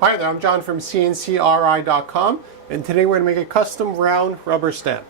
Hi there, I'm John from CNCKing.com, and today we're going to make a custom round rubber stamp.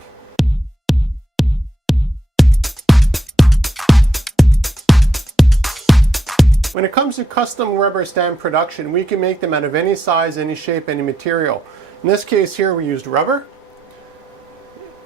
When it comes to custom rubber stamp production, we can make them out of any size, any shape, any material. In this case here, we used rubber.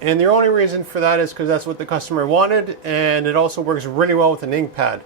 And the only reason for that is because that's what the customer wanted, and it also works really well with an ink pad.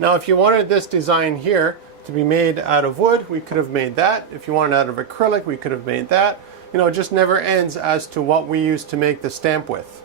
Now, if you wanted this design here to be made out of wood, we could have made that. If you wanted it out of acrylic, we could have made that. You know, it just never ends as to what we use to make the stamp with.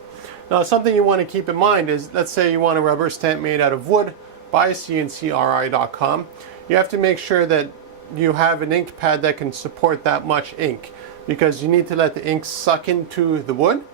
Now, something you want to keep in mind is, let's say you want a rubber stamp made out of wood by CNCKing.com. You have to make sure that you have an ink pad that can support that much ink, because you need to let the ink suck into the wood.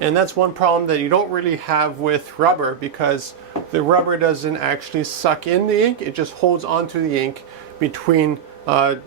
And that's one problem that you don't really have with rubber, because the rubber doesn't actually suck in the ink, it just holds onto the ink between going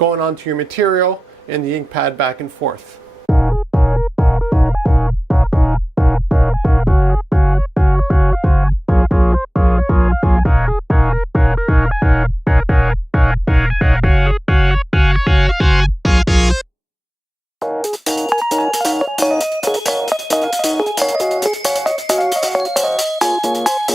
onto your material and the ink pad back and forth.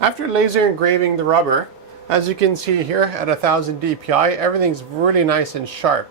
After laser engraving the rubber, as you can see here at 1000 dpi, everything's really nice and sharp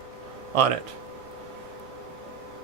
on it.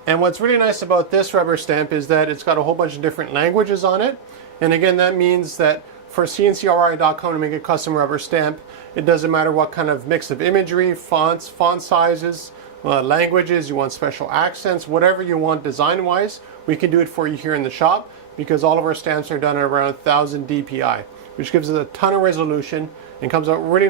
And what's really nice about this rubber stamp is that it's got a whole bunch of different languages on it. And again, that means that for CNCKing.com to make a custom rubber stamp, it doesn't matter what kind of mix of imagery, fonts, font sizes, languages, you want special accents, whatever you want design-wise, we can do it for you here in the shop, because all of our stamps are done at around 1000 dpi, which gives us a ton of resolution and comes out really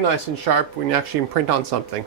nice and sharp when you actually print on something.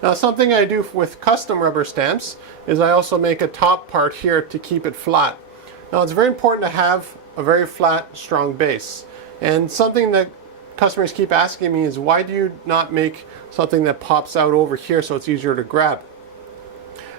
Now, something I do with custom rubber stamps is I also make a top part here to keep it flat. Now, it's very important to have a very flat, strong base. And something that customers keep asking me is, why do you not make something that pops out over here so it's easier to grab?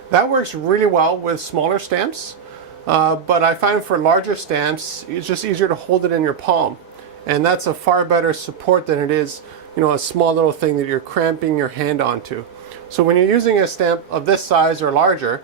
That works really well with smaller stamps. But I find for larger stamps, it's just easier to hold it in your palm. And that's a far better support than it is, you know, a small little thing that you're cramping your hand onto. So when you're using a stamp of this size or larger,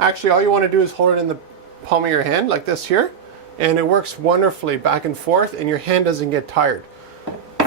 actually all you want to do is hold it in the palm of your hand like this here, and it works wonderfully back and forth, and your hand doesn't get tired.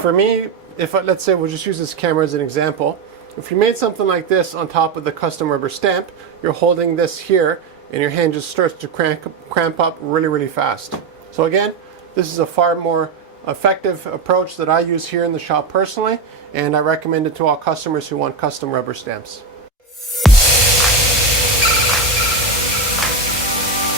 For me, let's say we'll just use this camera as an example. If you made something like this on top of the custom rubber stamp, you're holding this here and your hand just starts to cramp up really fast. So again, this is a far more effective approach that I use here in the shop personally, and I recommend it to all customers who want custom rubber stamps.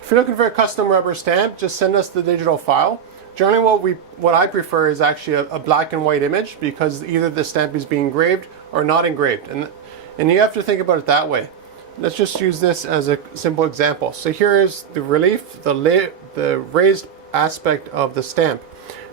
If you're looking for a custom rubber stamp, just send us the digital file. Generally what I prefer is actually a black and white image, because either the stamp is being engraved or not engraved. And you have to think about it that way. Let's just use this as a simple example. So here is the relief, the raised aspect of the stamp.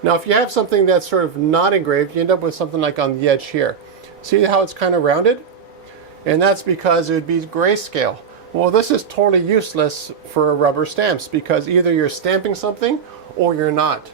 Now if you have something that's sort of not engraved, you end up with something like on the edge here. See how it's kind of rounded? And that's because it would be grayscale. Well, this is totally useless for rubber stamps, because either you're stamping something or you're not.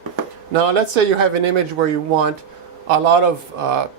Now let's say you have an image where you want a lot of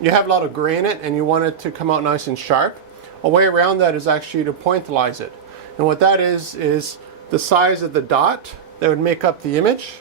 you have a lot of gray in it and you want it to come out nice and sharp. A way around that is actually to pointillize it. And what that is the size of the dot that would make up the image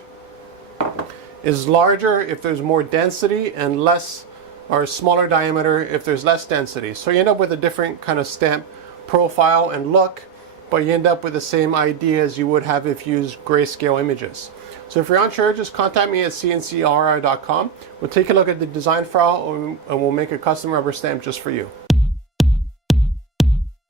is larger if there's more density, and less or smaller diameter if there's less density. So you end up with a different kind of stamp profile and look, but you end up with the same idea as you would have if you used grayscale images. So if you're unsure, just contact me at CNCKing.com. We'll take a look at the design file and we'll make a custom rubber stamp just for you.